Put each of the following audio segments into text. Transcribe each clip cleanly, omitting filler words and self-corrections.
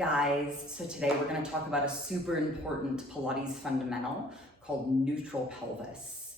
guys, so today we're going to talk about a super important Pilates fundamental called neutral pelvis.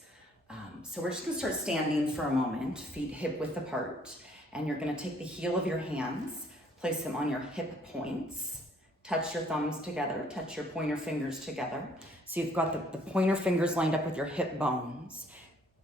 So we're just going to start standing for a moment, feet hip width apart, and you're going to take the heel of your hands, place them on your hip points, touch your thumbs together, touch your pointer fingers together. So you've got the pointer fingers lined up with your hip bones.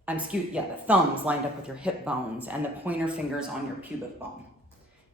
The thumbs lined up with your hip bones and the pointer fingers on your pubic bone.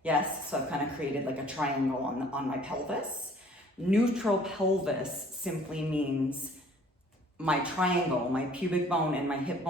Yes, so I've kind of created like a triangle on my pelvis. Neutral pelvis simply means my triangle, my pubic bone and my hip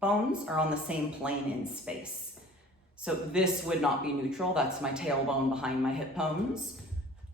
bones are on the same plane in space. So this would not be neutral. That's my tailbone behind my hip bones.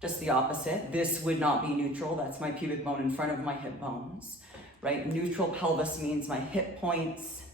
Just the opposite. This would not be neutral. That's my pubic bone in front of my hip bones, right? Neutral pelvis means my hip points,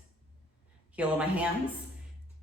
heel of my hands,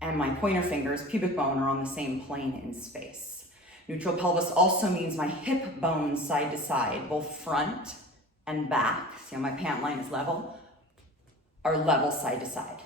and my pointer fingers, pubic bone, are on the same plane in space. Neutral pelvis also means my hip bones side to side, both front and back, see how my pant line is level, are level side to side.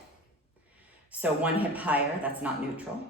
So one hip higher, that's not neutral,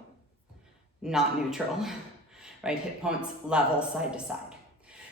right? Hip points level side to side.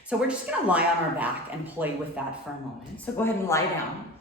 So we're just gonna lie on our back and play with that for a moment. So go ahead and lie down.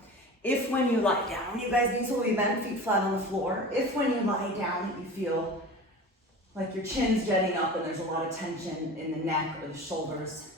If when you lie down, you guys, knees will be bent, feet flat on the floor. If when you lie down, you feel like your chin's jetting up and there's a lot of tension in the neck or the shoulders,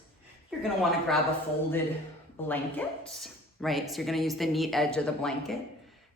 you're gonna wanna grab a folded blanket, right? So you're gonna use the neat edge of the blanket.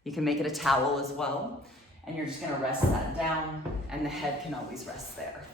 You can make it a towel as well. And you're just gonna rest that down, and the head can always rest there.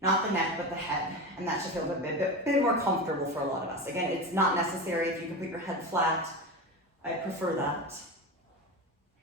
Not the neck, but the head. And that should feel a bit more comfortable for a lot of us. Again, it's not necessary if you can put your head flat. I prefer that.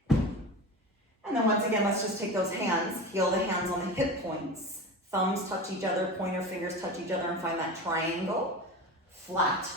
And then once again, let's just take those hands, heel the hands on the hip points. Thumbs touch each other, pointer fingers touch each other, and find that triangle flat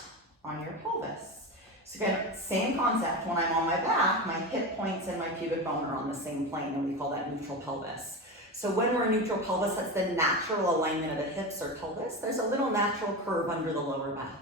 on your pelvis. So again, same concept. When I'm on my back, my hip points and my pubic bone are on the same plane, and we call that neutral pelvis. So when we're a neutral pelvis, that's the natural alignment of the hips or pelvis. There's a little natural curve under the lower back.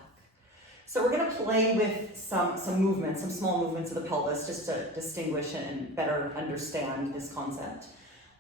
So we're gonna play with some movements, some small movements of the pelvis, just to distinguish and better understand this concept.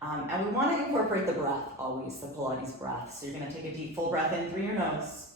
And we wanna incorporate the breath always, the Pilates breath. So you're gonna take a deep full breath in through your nose,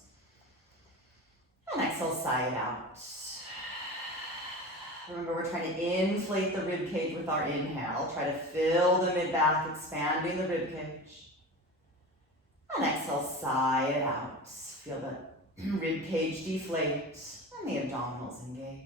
and exhale, sigh it out. Remember, we're trying to inflate the rib cage with our inhale. Try to fill the mid-back, expanding the rib cage. And exhale, sigh it out. Feel the rib cage deflate and the abdominals engage.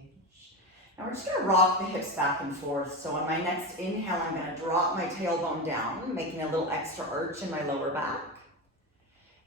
Now we're just gonna rock the hips back and forth. So on my next inhale, I'm gonna drop my tailbone down, making a little extra arch in my lower back.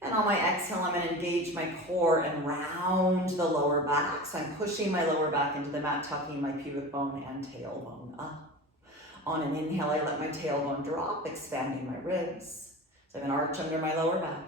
And on my exhale, I'm gonna engage my core and round the lower back. So I'm pushing my lower back into the mat, tucking my pubic bone and tailbone up. On an inhale, I let my tailbone drop, expanding my ribs. So I have an arch under my lower back.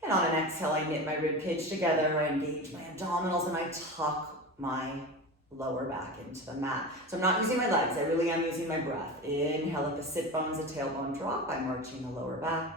And on an exhale, I knit my rib cage together, I engage my abdominals, and I tuck my lower back into the mat. So I'm not using my legs, I really am using my breath. Inhale, let the sit bones, the tailbone drop, I'm arching the lower back.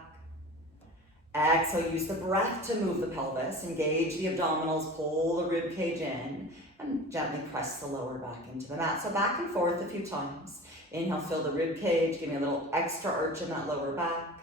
Exhale, use the breath to move the pelvis, engage the abdominals, pull the rib cage in, and gently press the lower back into the mat. So back and forth a few times. Inhale, fill the rib cage, give me a little extra arch in that lower back.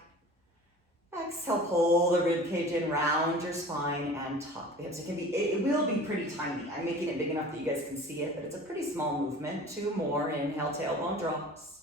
Exhale, pull the rib cage in, round your spine, and tuck the hips. It will be pretty tiny. I'm making it big enough that you guys can see it, but it's a pretty small movement. Two more. Inhale, tailbone drops.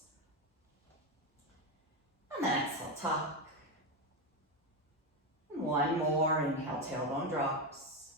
And then exhale, tuck. One more, inhale, tailbone drops.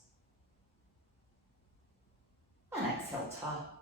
And exhale, tuck.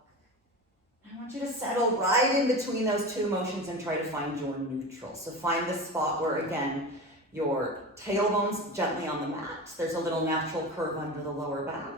I want you to settle right in between those two motions and try to find your neutral. So find the spot where, again, your tailbone's gently on the mat. There's a little natural curve under the lower back.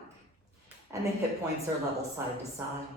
And the hip points are level side to side,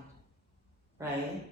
right?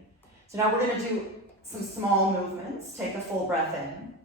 So now we're gonna do some small movements. Take a full breath in.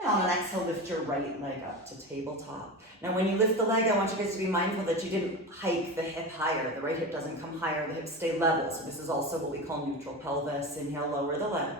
And on an exhale, lift your right leg up to tabletop. Now when you lift the leg, I want you guys to be mindful that you didn't hike the hip higher. The right hip doesn't come higher, the hips stay level. So this is also what we call neutral pelvis. Inhale, lower the leg.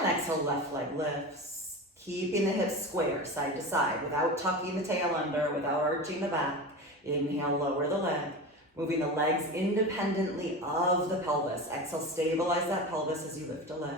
And exhale, left leg lifts. Keeping the hips square, side to side, without tucking the tail under, without arching the back. Inhale, lower the leg. Moving the legs independently of the pelvis. Exhale, stabilize that pelvis as you lift a leg.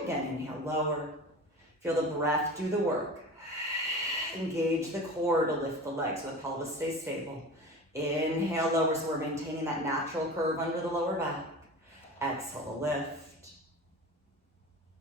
Again, inhale, lower. Feel the breath do the work. Engage the core to lift the legs so the pelvis stays stable. Inhale, lower, so we're maintaining that natural curve under the lower back. Exhale to lift.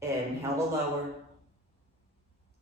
Inhale to lower.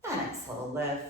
And exhale to lift.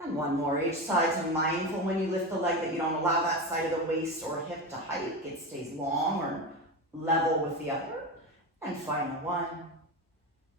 And one more each side. So mindful when you lift the leg that you don't allow that side of the waist or hip to hike. It stays long or level with the other. And final one.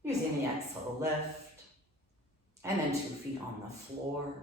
Using the exhale to lift. And then 2 feet on the floor.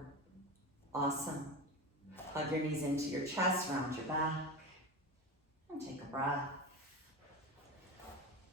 Awesome. Hug your knees into your chest, round your back. And take a breath.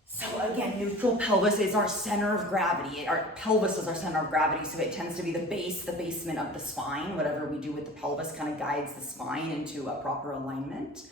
So again, neutral pelvis is our center of gravity. Our pelvis is our center of gravity, so it tends to be the base, the basement of the spine. Whatever we do with the pelvis kind of guides the spine into a proper alignment.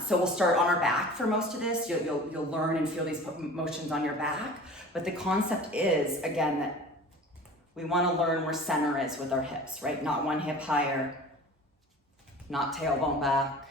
So we'll start on our back for most of this. You'll learn and feel these motions on your back. But the concept is, again, that we want to learn where center is with our hips, right? Not one hip higher, not tailbone back,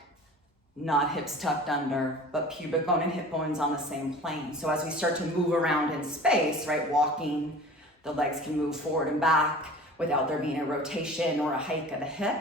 not hips tucked under, but pubic bone and hip bones on the same plane. So as we start to move around in space, right, walking, the legs can move forward and back without there being a rotation or a hike of the hip,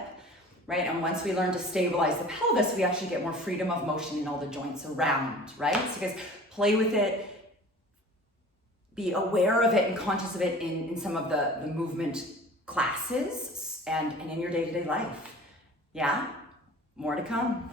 right? And once we learn to stabilize the pelvis, we actually get more freedom of motion in all the joints around, right? So guys, play with it, be aware of it and conscious of it in some of the movement classes and in your day-to-day life. Yeah, more to come.